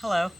Hello.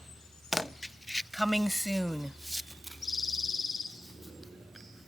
Coming soon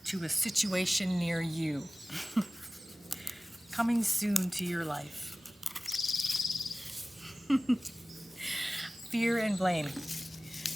to a situation near you. Coming soon to your life. Fear and blame.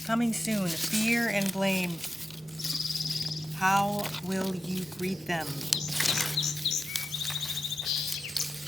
Coming soon. Fear and blame. How will you greet them?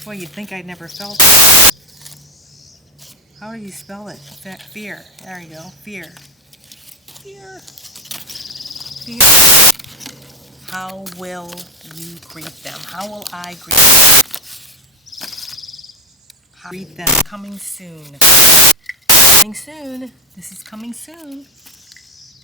Boy, you'd think I'd never felt it. How do you spell it? Fear. There you go. Fear. Fear. Fear. How will you greet them? How will I greet them? Greet them. Coming soon. Coming soon. This is coming soon.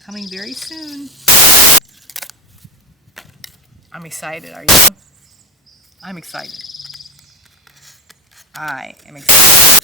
Coming very soon. I'm excited. Are you? I'm excited. I am excited.